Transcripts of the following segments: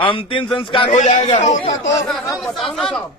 अंतिम संस्कार हो जाएगा।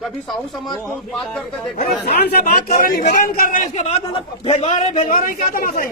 कभी साहू समाज को बात करते देखे, शान से बात कर रहे, निवेदन कर रहे हैं, इसके बाद मतलब भेजवा रहे क्या तमाशा है?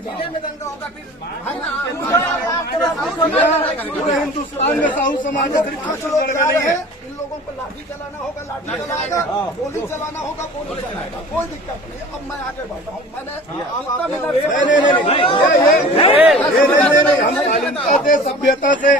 जिले में दंगा होगा फिर हिंदुस्तान में साहू समाज नहीं है। इन लोगों को लाठी चलाना होगा, लाठी चलाएगा, गोली चलाना होगा, गोली चलाएगा, कोई दिक्कत नहीं। अब मैं आगे बढ़ता हूँ। मैंने सभ्यता से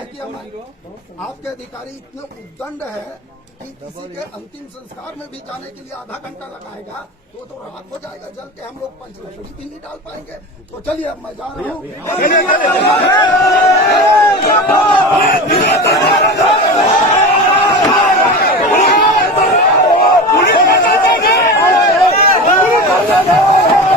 आपके अधिकारी इतने उद्दंड है कि किसी के अंतिम संस्कार में भी जाने के लिए आधा घंटा लगाएगा तो रात हो जाएगा। जल के हम लोग पंचलक्ष्मी भी नहीं डाल पाएंगे। तो चलिए अब मैं जा रहा हूँ।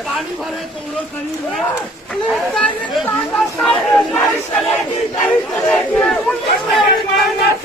पानी भरे तो शरीर में